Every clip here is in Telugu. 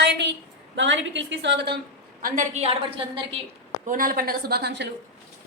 హాయ్ అండి, భవానీ పికిల్స్కి స్వాగతం. అందరికీ ఆడపడుచులందరికీ బోనాల పండుగ శుభాకాంక్షలు.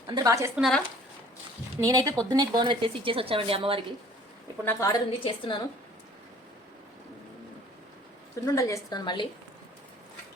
అందరు బాగా చేసుకున్నారా? నేనైతే పొద్దున్నే బోనం ఎత్తేసి ఇచ్చేసి వచ్చామండి అమ్మవారికి. ఇప్పుడు నాకు ఆర్డర్ ఉంది, చేస్తున్నాను. సున్నుండలు చేస్తున్నాను. మళ్ళీ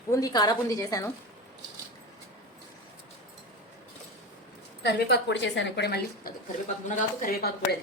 బూందీ, కారా బూందీ చేశాను. కరివేపాకు పొడి చేశాను ఇప్పుడే. మళ్ళీ కరివేపాకు, మునగాకు, కరివేపాకు పొడి.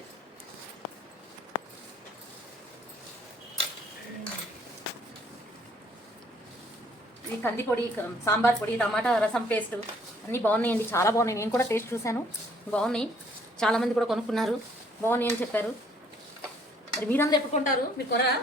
ఈ కంది పొడి, సాంబార్ పొడి, టమాటా రసం పేస్ట్ అన్నీ బాగున్నాయండి, చాలా బాగున్నాయి. నేను కూడా టేస్ట్ చూశాను, బాగున్నాయి. చాలామంది కూడా కొనుక్కున్నారు, బాగున్నాయి అని చెప్పారు. మరి మీరందరూ ఎప్పుడు కొంటారు? మీరు కొనరా?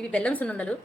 ఇవి బెల్లం సున్నుండలు.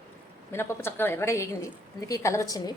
మినపప్పు చక్కగా ఎర్రగా వేగింది, అందుకే కలర్ వచ్చింది.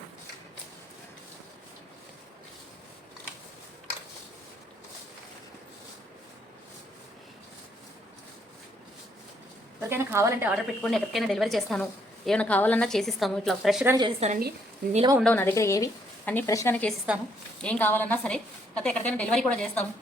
ఎవరికైనా కావాలంటే ఆర్డర్ పెట్టుకోండి, ఎక్కడికైనా డెలివరీ చేస్తాను. ఏమైనా కావాలన్నా చేసిస్తాము. ఇట్లా ఫ్రెష్గానే చేసిస్తానండి, నిల్వ ఉండవు నా దగ్గర ఏవి, అన్నీ ఫ్రెష్గానే చేసిస్తాను. ఏం కావాలన్నా సరే, కాకపోతే ఎక్కడికైనా డెలివరీ కూడా చేస్తాము.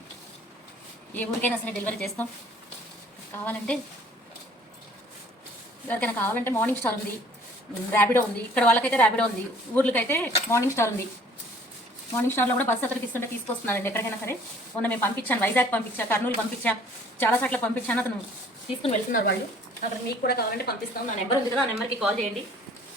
ఏ ఊరికైనా సరే డెలివరీ చేస్తాం. ఎవరికైనా కావాలంటే మార్నింగ్ స్టార్ ఉంది, ర్యాపిడో ఉంది. ఇక్కడ వాళ్ళకైతే ర్యాపిడో ఉంది, ఊర్లకైతే మార్నింగ్ స్టార్ ఉంది. మార్నింగ్ స్టార్లో కూడా బస్సు అతనికి ఇస్తుంటే తీసుకొస్తున్నానండి ఎక్కడికైనా సరే. మొన్న మేము పంపించాను, వైజాగ్ పంపించా, కర్నూలు పంపించా, చాలా చోట్ల పంపించాను. అతను తీసుకుని వెళ్తున్నారు వాళ్ళు. అక్కడ మీకు కూడా కావాలంటే పంపిస్తాం. నా నెంబర్ ఉంది కదా, ఆ నెంబర్కి కాల్ చేయండి.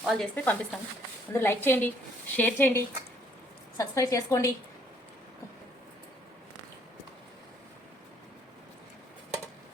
కాల్ చేస్తే పంపిస్తాను. అందరూ లైక్ చేయండి, షేర్ చేయండి, సబ్స్క్రైబ్ చేసుకోండి.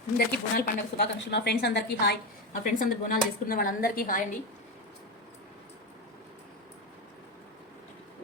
అందరికీ బోనాల పండుగ శుభాకాంక్షలు. మా ఫ్రెండ్స్ అందరికీ హాయ్. మా ఫ్రెండ్స్ అందరు బోనాలు చేసుకున్న వాళ్ళందరికీ హాయ్ అండి.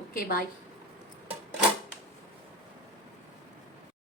Okay, bye.